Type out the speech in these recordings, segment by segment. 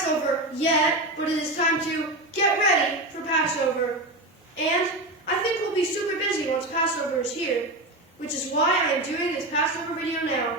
Passover yet, but it is time to get ready for Passover. And I think we'll be super busy once Passover is here, which is why I am doing this Passover video now.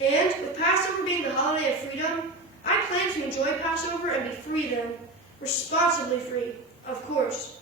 And with Passover being the holiday of freedom, I plan to enjoy Passover and be free then. Responsibly free, of course.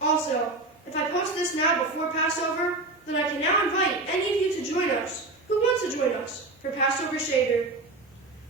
Also, if I post this now before Passover, then I can now invite any of you to join us, who wants to join us, for Passover Seder.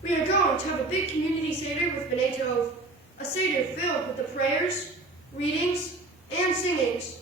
We are going to have a big community Seder with Bnai, a Seder filled with the prayers, readings, and singings.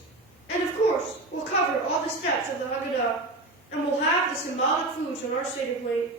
And of course, we'll cover all the steps of the Haggadah, and we'll have the symbolic foods on our Seder plate.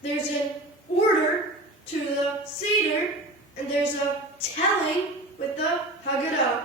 There's an order to the Seder, and there's a telling with the Haggadah.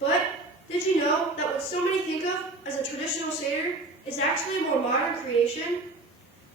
But did you know that what so many think of as a traditional Seder is actually a more modern creation?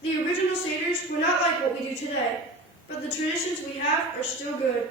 The original Seders were not like what we do today, but the traditions we have are still good.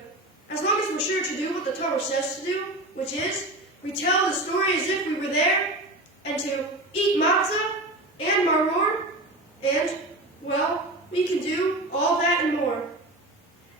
As long as we're sure to do what the Torah says to do, which is, we tell the story as if we were there, and to eat matzah and maror, and, well, we can do all that and more.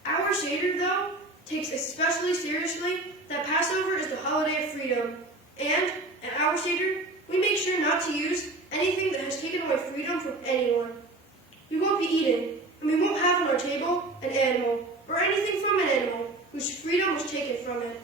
Our Seder, though, takes especially seriously that Passover is the holiday of freedom, and at our Seder, we make sure not to use anything that has taken away freedom from anyone. We won't be eating, and we won't have on our table an animal, or anything from an animal whose freedom was taken from it.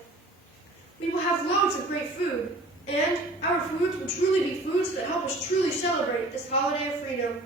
We will have loads of great food, and our foods will truly be foods that help us truly celebrate this holiday of freedom.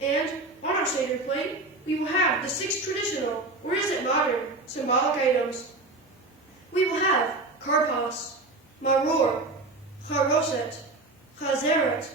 And on our Seder plate, we will have the 6 traditional, or is it modern, symbolic items. We will have karpas, maror, charoset, chazeret,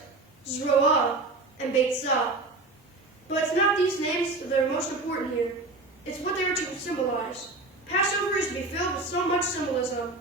zroah, and beitzah. But it's not these names that are most important here. It's what they are to symbolize. Passover is to be filled with so much symbolism.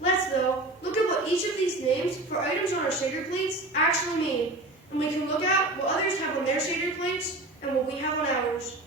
Let's, though, look at what each of these names for items on our Seder plates actually mean, and we can look at what others have on their Seder plates and what we have on ours.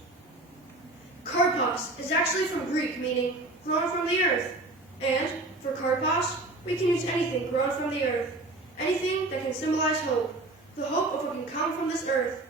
Karpas is actually from Greek, meaning grown from the earth. And for karpas, we can use anything grown from the earth, anything that can symbolize hope, the hope of what can come from this earth.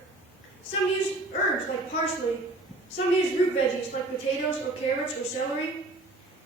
Some use herbs like parsley. Some use root veggies like potatoes or carrots or celery.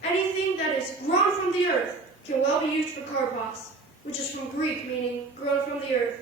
Anything that is grown from the earth can well be used for karpas, which is from Greek, meaning grown from the earth.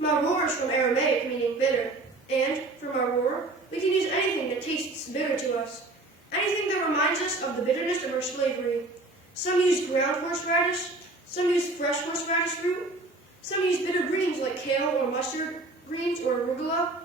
Maror is from Aramaic, meaning bitter. And for maror, we can use anything that tastes bitter to us. Anything that reminds us of the bitterness of our slavery. Some use ground horseradish. Some use fresh horseradish root. Some use bitter greens like kale or mustard greens or arugula.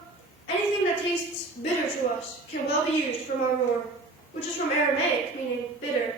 Anything that tastes bitter to us can well be used for maror, which is from Aramaic, meaning bitter.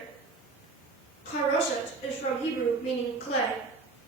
Charoset is from Hebrew, meaning clay.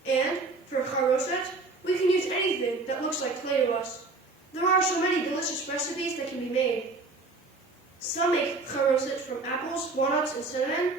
And for charoset, we can use anything that looks like clay to us. There are so many delicious recipes that can be made. Some make charoset from apples, walnuts, and cinnamon.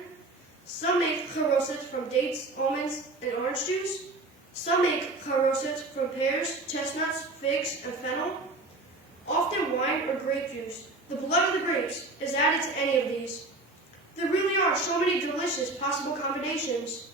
Some make charoset from dates, almonds, and orange juice. Some make charoset from pears, chestnuts, figs, and fennel. Often wine or grape juice, the blood of the grapes, is added to any of these. There really are so many delicious possible combinations.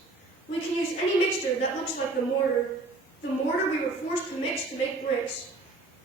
We can use any mixture that looks like the mortar we were forced to mix to make bricks.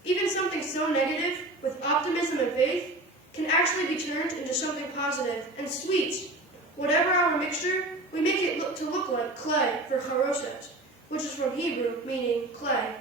Even something so negative, with optimism and faith, can actually be turned into something positive and sweet. Whatever our mixture, we make it look like clay for charoset, which is from Hebrew, meaning clay.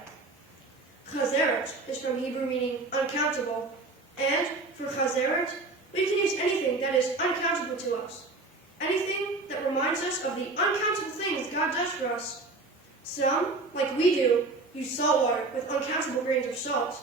Chazeret is from Hebrew, meaning uncountable. And for chazeret, we can use anything that is uncountable to us. Anything that reminds us of the uncountable things God does for us. Some, like we do, use salt water with uncountable grains of salt.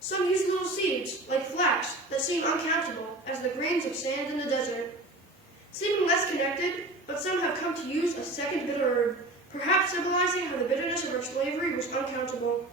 Some use little seeds, like flax, that seem uncountable as the grains of sand in the desert. Seeming less connected, but some have come to use a second bitter herb, perhaps symbolizing how the bitterness of our slavery was uncountable.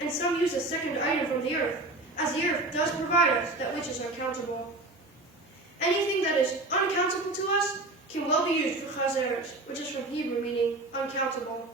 And some use a second item from the earth, as the earth does provide us that which is uncountable. Anything that is uncountable to us can well be used for chazeret, which is from Hebrew, meaning uncountable.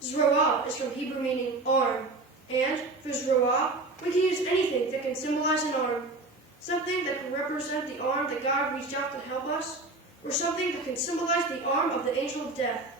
Zroah is from Hebrew, meaning arm. And for zroah, we can use anything that can symbolize an arm. Something that can represent the arm that God reached out to help us, or something that can symbolize the arm of the angel of death.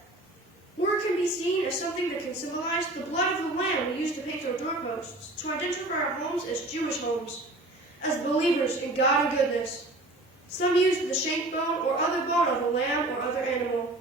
Or it can be seen as something that can symbolize the blood of the lamb we use to paint our doorposts, to identify our homes as Jewish homes, as believers in God and goodness. Some use the shank bone or other bone of a lamb or other animal.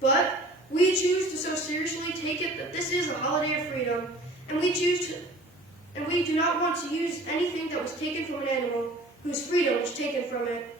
But we choose to so seriously take it that this is a holiday of freedom, and we do not want to use anything that was taken from an animal, whose freedom was taken from it.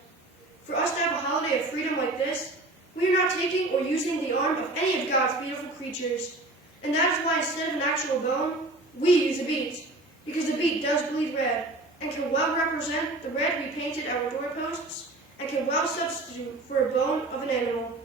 For us to have a holiday of freedom like this, we are not taking or using the arm of any of God's beautiful creatures. And that is why instead of an actual bone, we use a beet, because the beet does bleed red, and can well represent the red we painted our doorposts, and can well substitute for a bone of an animal,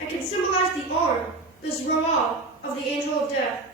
and can symbolize the arm, the zroah, of the angel of death.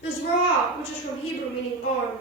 The zroah, which is from Hebrew meaning arm.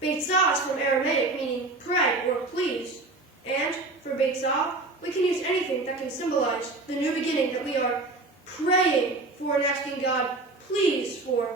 Beitzah is from Aramaic meaning pray or please. And for Beitzah, we can use anything that can symbolize the new beginning that we are praying for and asking God please for.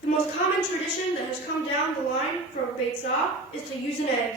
The most common tradition that has come down the line from Beitzah is to use an egg.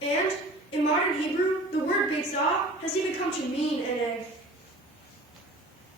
And in modern Hebrew, the word Beitzah has even come to mean an egg.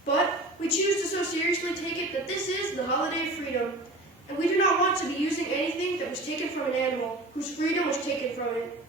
But we choose to so seriously take it that this is the holiday of freedom, and we do not want to be using anything that was taken from an animal, whose freedom was taken from it.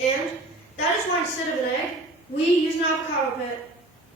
And that is why instead of an egg, we use an avocado pit.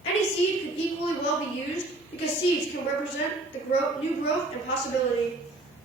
Any seed could equally well be used because seeds can represent the new growth and possibility,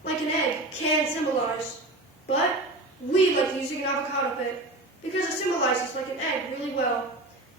like an egg can symbolize. But we like using an avocado pit because it symbolizes like an egg really well.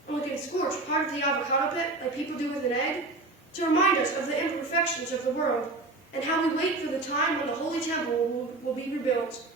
And we can scorch part of the avocado pit, like people do with an egg, to remind us of the imperfections of the world and how we wait for the time when the Holy Temple will be rebuilt.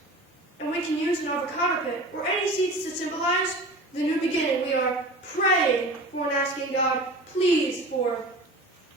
And we can use an avocado pit or any seeds to symbolize the new beginning we are praying for and asking God please for.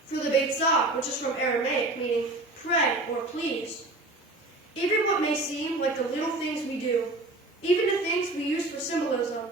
For the Beitzah, which is from Aramaic meaning pray or please. Even what may seem like the little things we do, even the things we use for symbolism,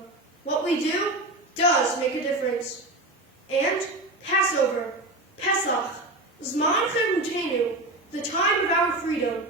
what we do does make a difference. And Passover, Pesach, Zman Cherutenu, the time of our freedom,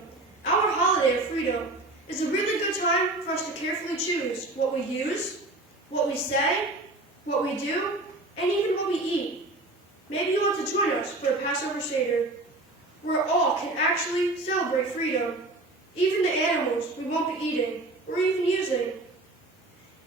our holiday of freedom, is a really good time for us to carefully choose what we use, what we say, what we do, and even what we eat. Maybe you want to join us for a Passover Seder, where all can actually celebrate freedom, even the animals we won't be eating or even using.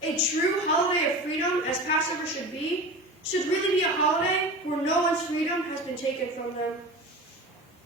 A true holiday of freedom, as Passover should really be a holiday where no one's freedom has been taken from them.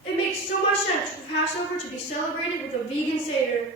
It makes so much sense for Passover to be celebrated with a vegan Seder.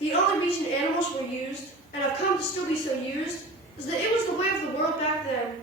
The only reason animals were used, and have come to still be so used, is that it was the way of the world back then.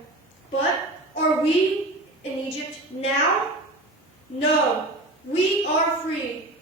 But are we in Egypt now? No, we are free.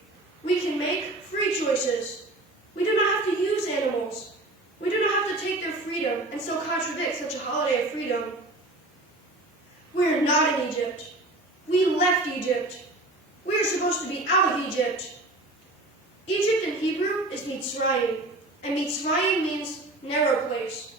We can make free choices. We do not have to use animals. We do not have to take their freedom and so contradict such a holiday of freedom. We are not in Egypt. We left Egypt. We are supposed to be out of Egypt. Egypt in Hebrew is Mitzrayim, and Mitzrayim means narrow place.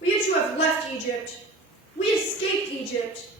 We are to have left Egypt. We escaped Egypt,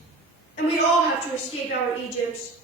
and we all have to escape our Egypts.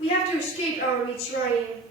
We have to escape our Mitzrayim.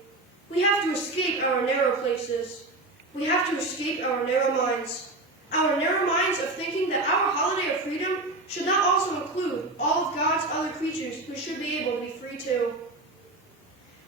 We have to escape our narrow places. We have to escape our narrow minds. Our narrow minds of thinking that our holiday of freedom should not also include all of God's other creatures who should be able to be free too.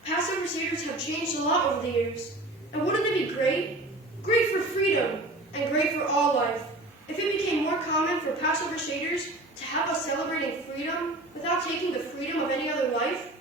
Passover Seders have changed a lot over the years, and wouldn't it be great? Great for freedom, and great for all life, if it became more common for Passover Seders to have us celebrating freedom without taking the freedom of any other life?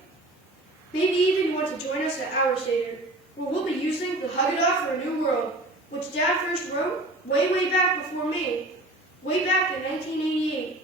Maybe even you want to join us at our Seder, where we'll be using the Haggadah for a New World, which Dad first wrote way back before me, way back in 1988.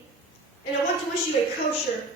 And I want to wish you a kosher,